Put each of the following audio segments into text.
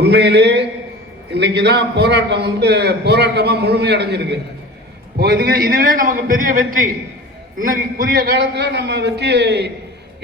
உண்மையிலே இன்னைக்கு தான் போராட்டம் போராட்டமாக முழுமை அடைஞ்சிருக்கு. இதுவே நமக்கு பெரிய வெற்றி. இன்னைக்கு குறுகிய காலத்தில் நம்ம வெற்றி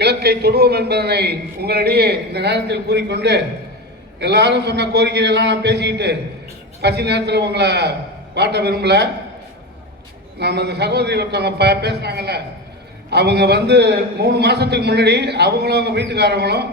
இலக்கை தொடுவோம் என்பதனை உங்களிடையே இந்த நேரத்தில் கூறிக்கொண்டு, எல்லாரும் சொன்ன கோரிக்கையெல்லாம் பேசிக்கிட்டு பசி நேரத்தில் உங்களை வாட்ட விரும்பல. நமது சகோதரி ஒருத்தவங்க பேசுனாங்கல்ல, அவங்க 3 மாதத்துக்கு முன்னாடி அவங்களும் அவங்க வீட்டுக்காரங்களும்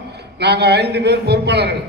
நாங்கள் 5 பேர் பொறுப்பாளர்கள்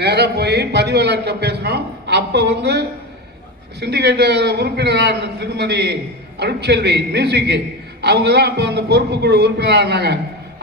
நேராக போய் பதிவாளர்கிட்ட பேசினோம். அப்போ சிண்டிகேட் உறுப்பினராக இருந்த திருமதி அருட்செல்வி மியூசிக்கு அவங்க தான் அப்போ அந்த பொறுப்பு குழு உறுப்பினராக இருந்தாங்க.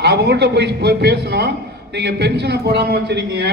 அவங்கள்ட்ட போய் பேசினோம். நீங்கள் பென்ஷனை போடாமல் வச்சுருக்கீங்க,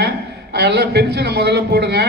அதெல்லாம் பென்ஷனை முதல்ல போடுங்க.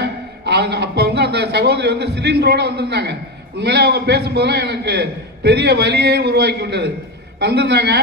அப்போ அந்த சகோதரி சிலிண்டரோடு வந்திருந்தாங்க. உண்மையிலே அவங்க பேசும்போதெல்லாம் எனக்கு பெரிய வழியே உருவாக்கி விட்டது. வந்திருந்தாங்க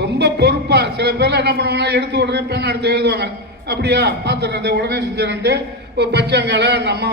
ரொம்ப பொறுப்பாக. சில பேர்லாம் என்ன பண்ணுவாங்கன்னா, எடுத்து உடனே பேனா எடுத்து எழுதுவாங்க. அப்படியா பார்த்துருந்தேன் உடனே செஞ்சேன்ட்டு ஒரு பச்சைங்கால அந்த அம்மா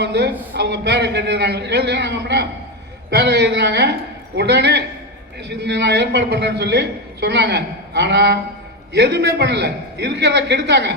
அவங்க பேரை கேட்டுருந்தாங்க. எழுதுனாங்க மேடம், பேரை எழுதுனாங்க. உடனே நான் ஏற்பாடு பண்ணுறேன்னு சொல்லி சொன்னாங்க. ஆனால் எதுவுமே பண்ணலை, இருக்கிறத கெடுத்தாங்க.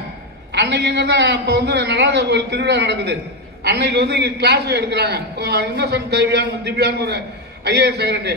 அன்னைக்கு இங்கே தான் அப்போ நடராஜ கோயில் திருவிழா நடக்குது. அன்னைக்கு இங்கே கிளாஸ் எடுக்கிறாங்க. இன்னசென்ட் திவ்யான்னு ஒரு ஐஏஎஸ் செக்ரட்டரி,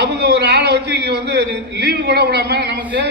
அவங்க ஒரு ஆளை வச்சு இங்கே லீவு கூட விடாமல், நமக்கு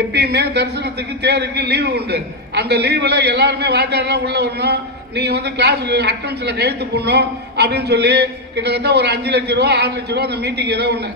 எப்பயுமே தரிசனத்துக்கு தேருக்கு லீவு உண்டு. அந்த லீவில் எல்லாருமே வாத்தியாரெலாம் உள்ளே வரணும், நீங்கள் கிளாஸுக்கு அட்டன்ஸில் கையெழுத்து போடணும் அப்படின்னு சொல்லி கிட்டத்தட்ட ஒரு 5 லட்ச ரூபா 6 லட்ச ரூபா அந்த மீட்டிங் ஏதோ ஒன்று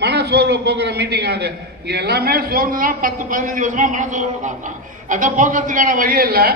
மன சோர்வை போக்குற மீட்டிங். அது இங்கே எல்லாமே சோர்ந்து தான் 10-15 வருஷமாக மனசோர்வு தான். அதை போக்குறதுக்கான வழியே இல்லை.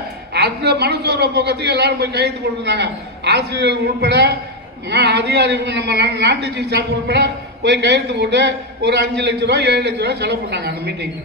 அந்த மனசோர்வை போக்குறதுக்கு எல்லாரும் போய் கையெழுத்து போட்டுருந்தாங்க. ஆசிரியர்கள் உட்பட அதிகாரிகள் நம்ம நாட்டு டீச்சிங் ஸ்டாஃப் உட்பட போய் கையெழுத்து போட்டு ஒரு 5 லட்ச ரூபா 7 லட்ச ரூபா செலவு பண்ணாங்க அந்த மீட்டிங்.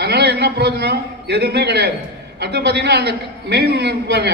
அதனால் என்ன பிரயோஜனம்? எதுவுமே கிடையாது. அடுத்து பார்த்தீங்கன்னா அந்த மெயின் பாருங்க,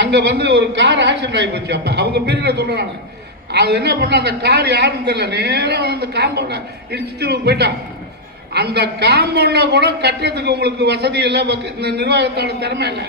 அங்கே ஒரு கார் ஆக்சிடென்ட் ஆகி போச்சு. அப்போ அவங்க பீரியடில் சொல்கிறாங்க. அது என்ன பண்ணால் அந்த கார் யாருன்னு தெரியல, நேராக அந்த காம்பவுண்டை இடிச்சுட்டு போயிட்டான். அந்த காம்பவுண்டில் கூட கட்டுறதுக்கு உங்களுக்கு வசதி இல்லை, இந்த நிர்வாகத்தோட திறமை இல்லை.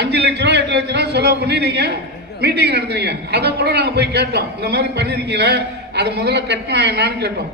5 லட்ச ரூபா 8 லட்ச ரூபா செலவு பண்ணி நீங்கள் மீட்டிங் நடத்துறீங்க. அதை கூட நாங்கள் போய் கேட்டோம், இந்த மாதிரி பண்ணியிருக்கீங்களே, அதை முதல்ல கட்டினா என்னான்னு கேட்டோம்.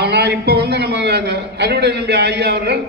ஆனால் இப்போ நம்ம அறுவடை நம்பி ஐயா அவர்கள்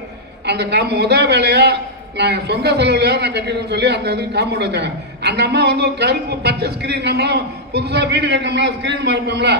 அந்த முதல் வேலையாக நான் சொந்த செலவுலையாக நான் கட்டிடுறேன்னு சொல்லி அந்த இதுக்கு காம்பவுண்ட் வச்சாங்க. அந்த அம்மா ஒரு கருப்பு பச்சை ஸ்க்ரீன், நம்மளாம் புதுசாக வீடு கட்டினோம்னா ஸ்க்ரீன் மறைப்போம்ல,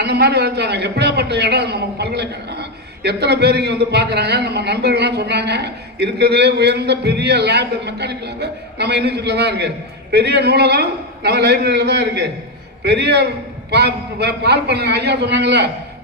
அந்த மாதிரி வச்சாங்க. எப்படியாப்பட்ட இடம் நம்ம பல்கலைக்கழகம், எத்தனை பேர் இங்கே பார்க்குறாங்க. நம்ம நண்பர்கள்லாம் சொன்னாங்க, இருக்கிறதுலே உயர்ந்த பெரிய லேப் மெக்கானிக்கல் லேப் நம்ம யூனிவர்சிட்டியில் தான் இருக்குது. பெரிய நூலகம் நம்ம லைப்ரரியில் தான் இருக்குது. பெரிய பால் பண்ண ஐயா சொன்னாங்கல்ல,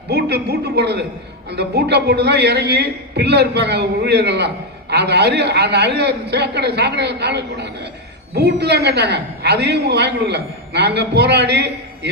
பூட்டு போடுறது, அந்த பூட்டை போட்டு தான் இறங்கி பிள்ளை இருப்பாங்க ஊழியர்கள்லாம். சாக்கடையில் காலக்கூடாது, பூட்டு தான் கேட்டாங்க. அதையும் உங்களுக்கு வாங்கி கொடுக்கல. நாங்கள் போராடி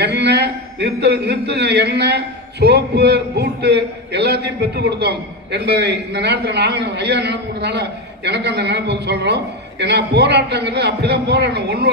எண்ணெய் நிறுத்து எண்ணெய், சோப்பு, பூட்டு எல்லாத்தையும் பெற்றுக் கொடுத்தோம் என்பதை இந்த நேரத்தில் நாங்கள் ஐயா நினைப்பு கொடுத்தனால எனக்கு அந்த நினைப்பு சொல்கிறோம். ஏன்னா போராட்டங்கிறது அப்படி தான் போராடணும். ஒன்று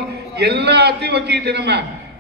எல்லாத்தையும் வச்சுக்கிட்டு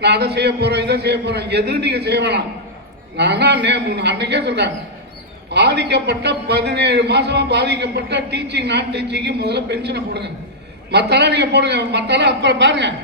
நான் அதை செய்ய போகிறேன், இதை செய்ய போகிறேன், எதுவும் நீங்கள் செய்ய வேணாம். நான் தான் அன்னைக்கே சொல்கிறேன், பாதிக்கப்பட்ட 17 மாதமாக பாதிக்கப்பட்ட டீச்சிங் நான் டீச்சிங்கு முதல்ல பென்ஷனை போடுங்க. மற்றெல்லாம் நீங்கள் போடுங்க, மற்றெல்லாம் அப்புறம் பாருங்கள்,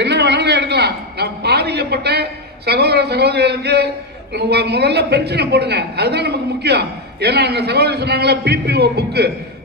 என்ன வேணாலும் எடுக்கலாம். நான் பாதிக்கப்பட்ட சகோதர சகோதரிகளுக்கு முதல்ல பென்ஷனை போடுங்க, அதுதான் நமக்கு முக்கியம். ஏன்னா அந்த சகோதரி சொன்னாங்களே பிபிஓ புக்கு,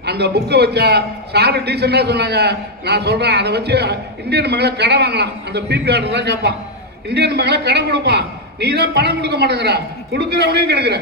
அந்த புக்கை வச்சா சாரு டீசெண்டாக சொன்னாங்க. நான் சொல்கிறேன், அதை வச்சு இந்தியன் மக்களை கடை வாங்கலாம். அந்த பிபி ஆர்டர் தான் கேட்பான், இந்தியன் மக்களை கடை கொடுப்பான். நீ தான் பணம் கொடுக்க மாட்டேங்கிற, கொடுக்குறவனையும் கெடுக்கிற.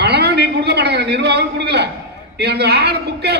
பணம் நீ கொடுக்க மாட்டேங்கிற, நிர்வாகம் கொடுக்கல. நீ அந்த 6 புக்கை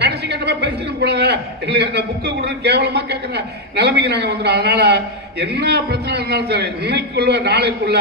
கடைசி கட்டமாக பென்ஷன் கூடாத, எங்களுக்கு அந்த புக்கை கொடுத்து கேவலமாக கேட்குற நிலைமைக்கு நாங்கள் வந்துடும். அதனால் என்ன பிரச்சனை இருந்தாலும் சரி, இன்னைக்குள்ள நாளைக்குள்ள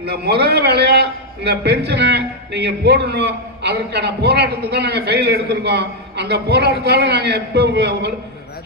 இந்த முதல் வேலையாக இந்த பென்ஷனை நீங்கள் போடணும். அதற்கான போராட்டத்தை தான் நாங்கள் கையில் எடுத்திருக்கோம். அந்த போராட்டத்தால் நாங்கள் எப்போ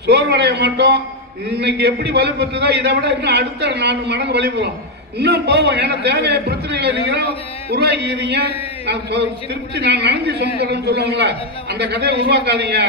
சோர்வடைய மாட்டோம். இன்னைக்கு எப்படி வலுப்பெற்றுதோ இதை விட இன்னும் அடுத்த 4 மடங்கு வலிபெறும், இன்னும் போவோம். ஏன்னா தேவையான பிரச்சனைகளை நீங்களும் உருவாக்கிக்கிறீங்க. நான் திருப்தி நான் நனைஞ்சு சொல்லுறேன்னு சொல்லுவாங்களா, அந்த கதையை உருவாக்காதீங்க.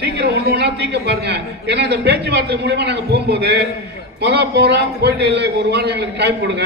சீக்கிரம் ஒன்று தீக்க பாருங்க. ஏன்னா இந்த பேச்சுவார்த்தை மூலமா நாங்கள் போகும்போது போகிறோம், போயிட்டு இல்லை 1 வாரம் எங்களுக்கு டைம் கொடுங்க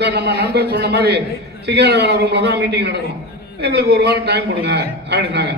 சார். நம்ம நண்பர் சொன்ன மாதிரி சிங்கார வேலை ரூமில் தான் மீட்டிங் நடக்கும், எங்களுக்கு 1 வாரம் டைம் கொடுங்க அப்படின்னாங்க.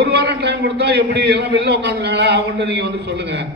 1 வாரம் டைம் கொடுத்தா எப்படி எல்லாம் வெளில உட்காந்துருக்காங்களா, அவங்கள்ட்ட நீங்கள் சொல்லுங்கள்.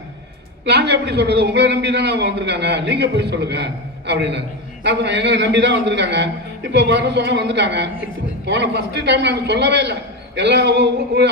நாங்கள் எப்படி சொல்கிறது, உங்களை நம்பி தானே அவங்க வந்திருக்காங்க, நீங்கள் போய் சொல்லுங்கள் அப்படின்னு. நான் சொன்னேன், எங்களை நம்பி தான் வந்திருக்காங்க, இப்போ வர சொன்னால் வந்துட்டாங்க. போன ஃபஸ்ட்டு டைம் நாங்கள் சொல்லவே இல்லை, எல்லா ஓய்வு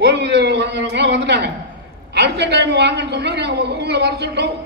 வாங்குறவங்களாம் வந்துட்டாங்க. அடுத்த டைம் வாங்கன்னு சொன்னால் நாங்கள் உங்களை வர சொல்லிட்டோம்,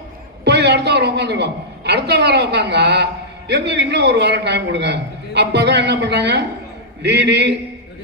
போய் அடுத்த வாரம் உட்காந்துருக்கோம். அடுத்த வாரம் உட்காந்தா எங்களுக்கு இன்னும் ஒரு வாரம் டைம் கொடுங்க. அப்போ தான் என்ன பண்ணுறாங்க,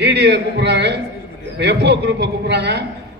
டிடியை கூப்பிட்றாங்க, எஃப்ஓ குரூப்பை கூப்பிட்றாங்க,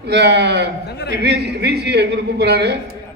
இந்த விசிஐ குரூப் கூப்பிட்றாரு,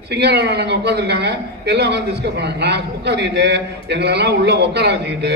சிங்காரவன் நாங்கள் உட்காந்துருக்காங்க, எல்லாம் உட்காந்து டிஸ்கஸ் பண்ணாங்க. நான் உட்காந்துக்கிட்டு எங்களெல்லாம் உள்ளே உட்கார வச்சுக்கிட்டு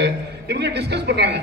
இவங்க டிஸ்கஸ் பண்ணுறாங்க,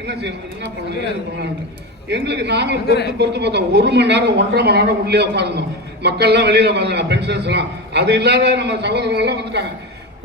என்ன செய்யணும், என்ன பண்ணுங்க, இது பண்ணலான்ட்டு. எங்களுக்கு நாங்களும் பொறுத்து பார்த்தோம். 1 மணி நேரம் 1.5 மணி நேரம் உள்ளே உட்காந்துருந்தோம். மக்கள்லாம் வெளியில் உட்காந்துருக்காங்க, பென்ஷன்ஸ்லாம். அது இல்லாத நம்ம சகோதரர்கள்லாம் வந்துட்டாங்க.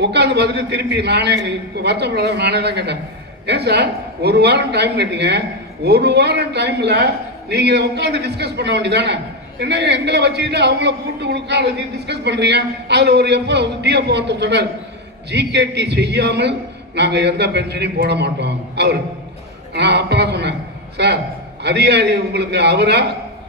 உட்காந்து பார்த்துட்டு திருப்பி நானே வருத்தப்படாத நானே தான் கேட்டேன், ஏன் சார் 1 வாரம் டைம் கேட்டீங்க, 1 வாரம் டைமில் நீங்கள் உட்காந்து டிஸ்கஸ் பண்ண வேண்டியதானே, என்ன எங்களை வச்சுக்கிட்டு அவங்கள கூப்பிட்டு உட்கார டிஸ்கஸ் பண்ணுறீங்க. அதில் ஒரு டிஎஃப்ஓ ஒருத்தர் சொல்கிறார், ஜிகேடி செய்யாமல் நாங்கள் எந்த பென்ஷனையும் போட மாட்டோம். அவர் நான் அப்போ தான் சொன்னேன், சார் அதிகாரி உங்களுக்கு அவரா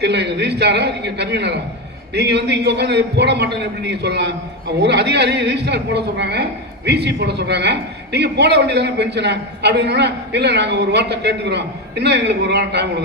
இல்லை ரிஜிஸ்டாரா, நீங்கள் கன்வீனரா, நீங்கள் வந்து இங்கே உட்காந்து போட மாட்டேன்னு எப்படி நீங்கள் சொல்லலாம்? ஒரு அதிகாரி ரிஜிஸ்டார் போட சொல்கிறாங்க, விசி போட சொல்கிறாங்க, நீங்கள் போட வேண்டியதானே பென்ஷனை அப்படின்னா, இல்லை நாங்கள் ஒரு வார்த்தை கேட்டுக்கிறோம், இன்னும் எங்களுக்கு ஒரு வாரம் டைம் கொடுங்க.